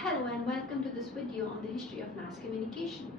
Hello and welcome to this video on the history of mass communication.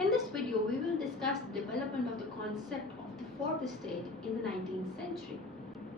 In this video, we will discuss the development of the concept of the fourth estate in the 19th century.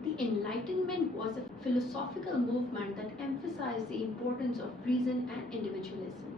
The Enlightenment was a philosophical movement that emphasized the importance of reason and individualism.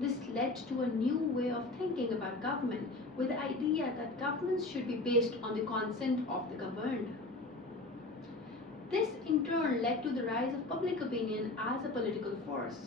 This led to a new way of thinking about government, with the idea that governments should be based on the consent of the governed. This in turn led to the rise of public opinion as a political force.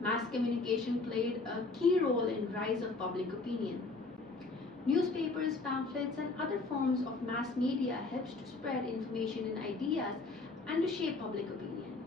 Mass communication played a key role in the rise of public opinion. Newspapers, pamphlets, and other forms of mass media helped to spread information and ideas and to shape public opinion.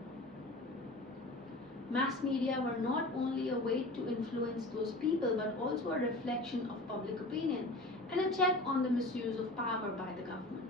Mass media were not only a way to influence those people but also a reflection of public opinion and a check on the misuse of power by the government.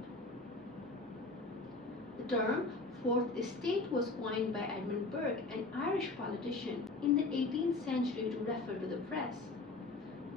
The term Fourth Estate was coined by Edmund Burke, an Irish politician, in the 18th century to refer to the press.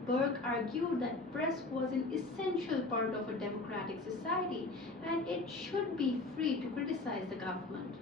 Burke argued that press was an essential part of a democratic society and it should be free to criticize the government.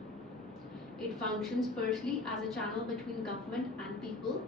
It functions firstly as a channel between government and people,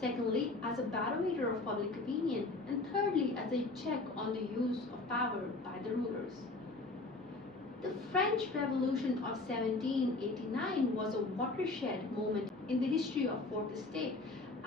secondly as a barometer of public opinion, and thirdly as a check on the use of power by the rulers. The French Revolution of 1789 was a watershed moment in the history of Fourth Estate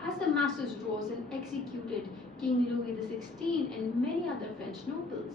as the masses rose and executed King Louis XVI and many other French nobles.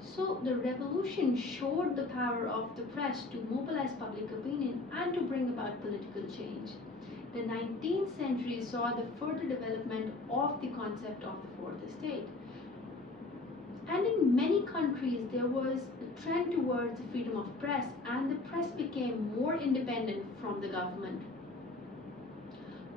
So the revolution showed the power of the press to mobilize public opinion and to bring about political change. The 19th century saw the further development of the concept of the Fourth Estate. And in many countries, there was a trend towards the freedom of press, and the press became more independent from the government.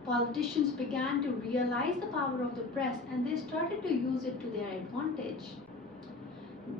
Politicians began to realize the power of the press and they started to use it to their advantage.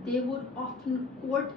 They would often quote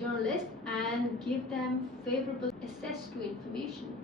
journalists and give them favorable access to information.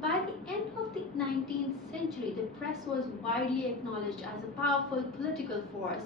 By the end of the 19th century, the press was widely acknowledged as a powerful political force.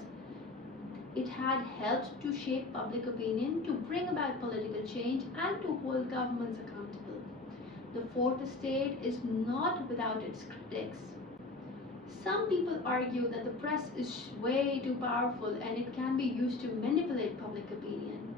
It had helped to shape public opinion, to bring about political change, and to hold governments accountable. The Fourth Estate is not without its critics. Some people argue that the press is way too powerful and it can be used to manipulate public opinion.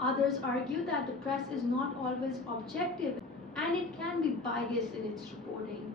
Others argue that the press is not always objective and it can be biased in its reporting.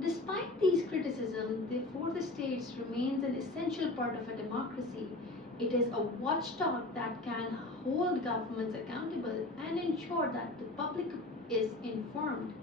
Despite these criticisms, the Fourth Estate remains an essential part of a democracy. It is a watchdog that can hold governments accountable and ensure that the public is informed.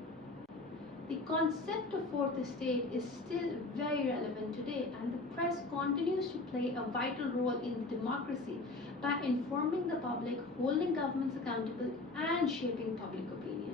The concept of Fourth Estate is still very relevant today, and the press continues to play a vital role in the democracy by informing the public, holding governments accountable, and shaping public opinion.